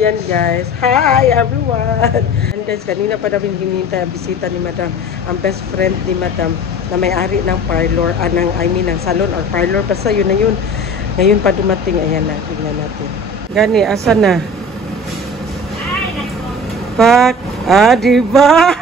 Ayan guys. Hi everyone! And guys, kanina pa namin hinihintay ang bisita ni Madam. Ang best friend ni Madam na may-ari ng parlor, ng salon or parlor. Basta yun na yun. Ngayon pa dumating. Ayan na, tingnan natin. Gani, asa na? Pak! Ah, diba?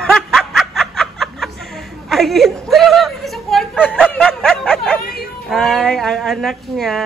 Ay, ito! Ay, ang anak niya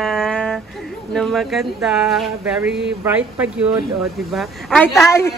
na maganda, very bright pag yun, o, diba? Ay, tayo!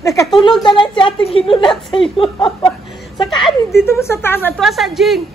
Nakatulog na lang si ating ginulat sa iyo. Saka dito mo sa taas, at sa Jing!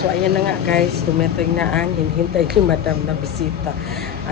So, ayan na nga guys, dumating na ang hinihintay ni Madam na bisita.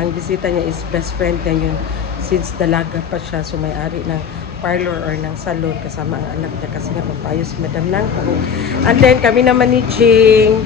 Ang bisita niya is best friend niya yun since dalaga pa siya, so may-ari ng parlor or ng salon kasama ang anak niya kasi nga magpaayos si Madam ng buhok. And then kami naman ni Ching,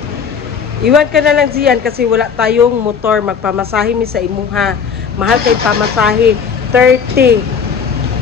iwan ka na lang Zian kasi wala tayong motor, magpamasahe mi sa imuha. Mahal kay pamasahe, 30.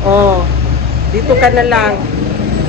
Oh, dito ka na lang.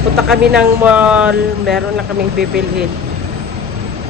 Punta kami ng mall, meron na kaming bibilhin.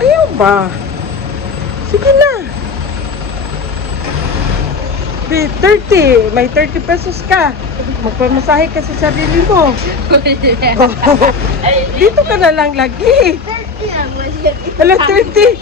Ayaw ba? Sige na. 30, may 30 pesos ka. Magpamasahe ka sa sarili mo. Dito ka na lang lagi. 30 ang 30.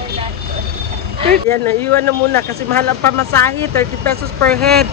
Yan, iwan na muna kasi mahal ang pamasahe, 30 pesos per head.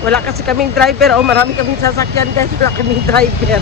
Wala kasi kaming driver. O, marami kaming sasakyan guys, wala kaming driver.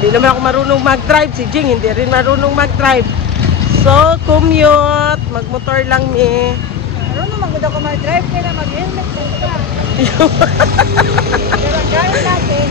Hindi naman ako marunong mag-drive. Si Jing hindi rin marunong mag-drive. So, commute. Magmotor lang eh. Marunong magod ako mag-drive, kaya mag-helmet ka. Pero gano'n natin.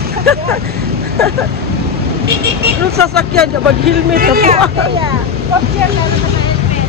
Anong sasakyan niya? Mag-helmet na po. Kaya, option na naman na helmet.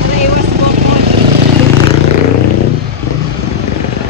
Para iwas po po.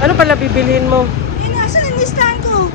Ano pala bibilhin mo? Asan ang listahan ko?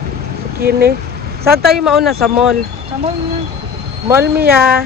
Kini. Saan tayo mauna? Sa mall? Sa mall nga. Mall Mia.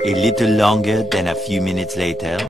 A little longer than a few minutes later.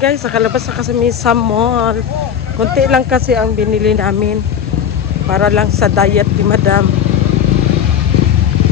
Guys, nakalabas na kasi sa mall. Kunti lang kasi ang binili namin para lang sa diet ni Madam.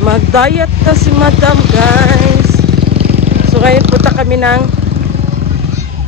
Mag-diet na si Madam guys. So ngayon punta kami ng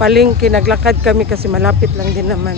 palengke. Naglakad kami kasi malapit lang din naman.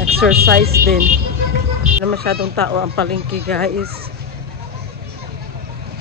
Exercise din. Wala masyadong tao ang palengke guys.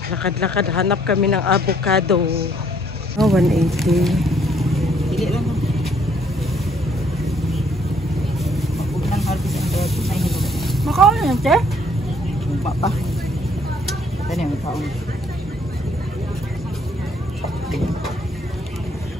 Lakad-lakad, hanap kami ng avocado. 180. Hindi lang. Magpulang harvest ang doon. Ay, hindi. Makaon na yan, te? Bumpa pa. Ito na yung makaon.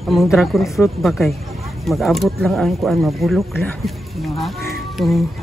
Among dragon fruit ba kay? Mag-abot lang ang kuan, mabulok lang. Ano ha?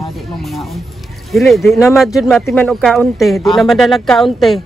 Adik mo mangaon. Dili, di na madjud matiman og kaunte. Di na madalag kaunte.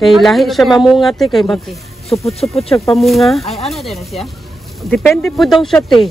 Kay lahi siya mamunga te. Kay mag supot-supot siya pamunga. Ay, ano din na siya? Depende po daw siya te.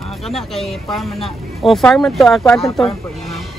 Kana kay farm na. O farm to ako antan to.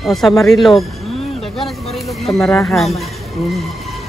O sa Marilog. Dagan na sa Marilog na. Sa Marahan.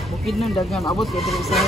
Bukid nun dagan abot kay diri sa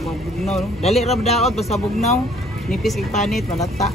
Bugnaw. Dali ra daot basta Bugnaw. Nipis kay panit malata.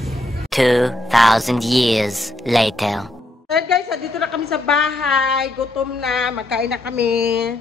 2,000 years later. So guys, dito na kami sa bahay. Gutom na, magkain na kami.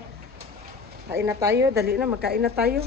Kain na tayo, dali na, magkain na tayo.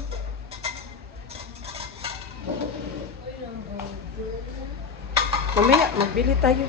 Mamaya, magbili tayo.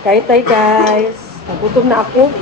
Kain tayo guys. Nagutom na ako.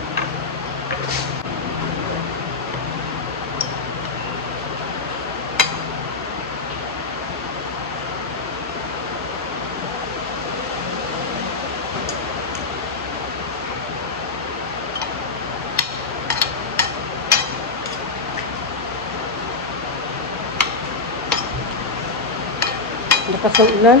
Lakas ng ulan.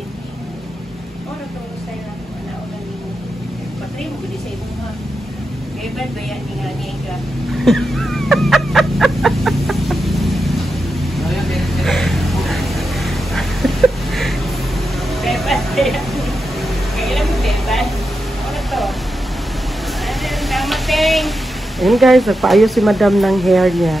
Ayan guys, nagpaayos si madam ng hair niya.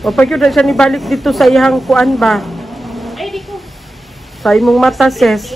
O pag yun siya nibalik dito sa ihang kuan ba? Ay, di ko. Sa imong mata, sis.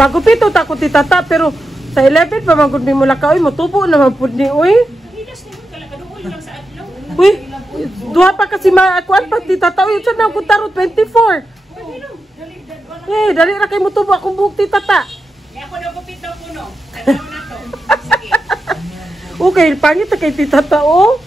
Pagupito ta ko titata, pero sa 11 pa magud mi mula ka, uy, motubo naman pud ni, uy. Uy, duha pa kasi kuan pa titata, uy, saan na ako taro, 24. Eh, dali ra kay motubo akong buhok titata. Ako na gupit daw puno. Tanaw na to. Sige. Okay, pangit na kay titata, oh.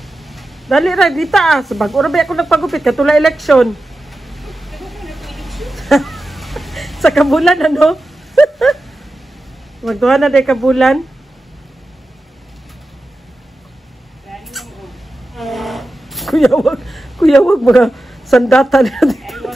Dali ra, dita ah. Sabag, ora ba ako nagpagupit, katula eleksyon. Sa kabulan, ano? Magduha na day kabulan. Kuya, wag mga sandata na dito.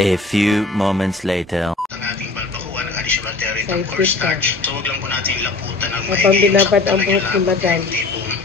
A few moments later. Ang ating balbakuan ng additional teriyong cornstarch. So huwag lang po natin laputan ng Mapambilabad ang buhok ni madam.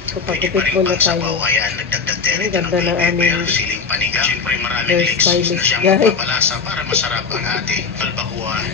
So pagkupit mo na tayo. Ayan, nagdagdag Ang teriyong ganda ng aming siling panigang. Siyempre maraming very leeks na stylish siyang guy. mapabalasa para masarap ang ating balbakuan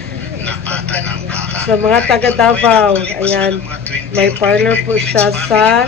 na pata ng baka. Sa mga taga Davao, ayan, may parlor po siya sa,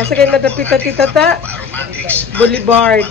asa kayo nadapita titata? Boulevard.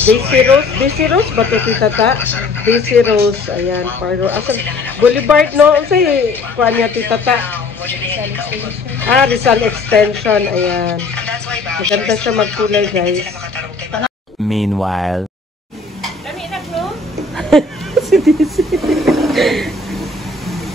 Daisy Rose ba ito titata? Daisy Rose, ayan, parlor. Asa, Boulevard, no? Say, kuha niya titata? Ah, Rizal Extension, ayan. Maganda siya magkulay, guys. Meanwhile. Lami na, no? Si Daisy.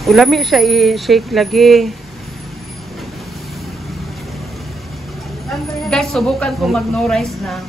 Ulami siya, i-shake lagi. Guys, subukan ko mag no rice na.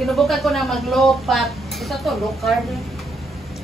Kinubukan ko na mag low fat. Isa to, low carb.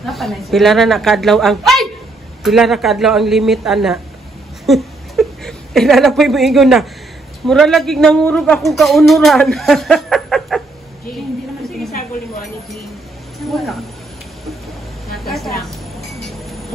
Napanay siya. Pila na nakadlaw ang... Ay! Pila na nakadlaw ang limit, ana. Kailan po yung ingon na. Mura laging nangurog akong kaunuran. Hindi naman sige sagol mo ani Jing. Wala. Natas lang.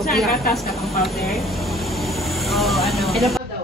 Sa gatas ka pang powder. Oh, ano?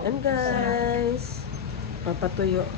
And guys, papatuyo.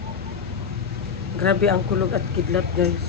Grabe ang kulog at kidlat, guys.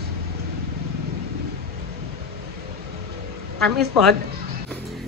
Amis pod.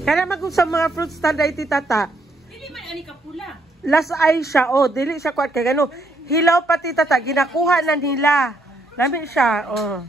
Kaya mag-usap mga fruits tada iti tata. Dili man ani ka pula. Last eye siya, oh, dili siya kuat kay gano. Hilaw pati tata, ginakuha na nila. Lami siya, oh.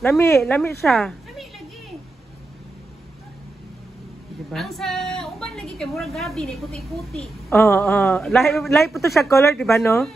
Lami siya. Lami lagi. Diba? Ang sa uban lagi kay murag gabi ni puti-puti. Lahi po to siya color, di ba, no?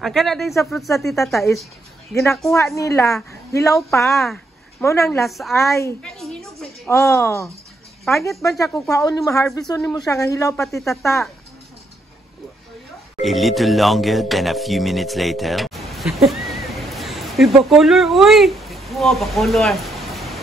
Ang kana din sa fruits sa titata is, ginakuha nila, hilaw pa. Mo nang last eye. Kani hinog lagi. Oh. Pangit man siya kung kwaon ni ma-harveston ni mo siya nga hilaw pa titata. A little longer than a few minutes later. Iba color, uy! Oo, pa-color.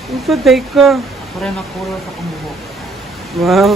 Uso day ka. Ako rin mag-color sa kumubo. Wow.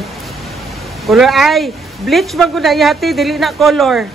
Color ay, bleach man ko na ihati, dili na color.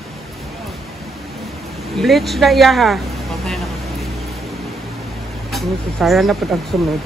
Bleach na iyaha. Papaya na Sayang na po ang sumid.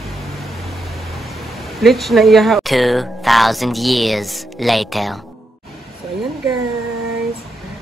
Bleach na iyaha. 2,000 years later. So, ayan guys.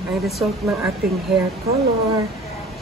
ang result ng ating hair color.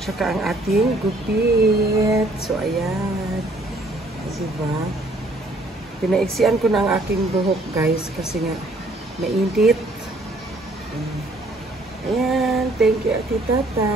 Tsaka ang ating gupit. So, ayan. Diba? Pinaiksian ko na ang aking buhok, guys. Kasi nga, mainit. Ayan. Thank you, Ate Tata.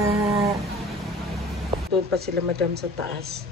Doon pa sila Madam sa taas.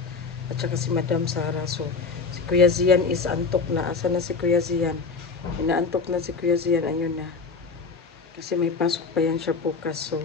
At saka si Madam Sara. So, si Kuya Zian is antok na. Asa na si Kuya Zian? Inaantok na si Kuya Zian. Ayun na. Kasi may pasok pa yan siya bukas. So,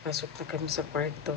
pasok na kami sa kwarto.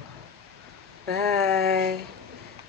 Bye!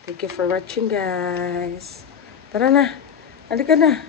Thank you for watching, guys. Tara na. Halika na.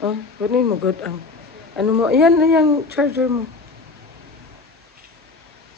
Oh, kunin mo good ang ano mo. Ayan, yung charger mo.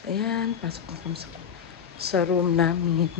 Ayan, pasok na kami sa room namin.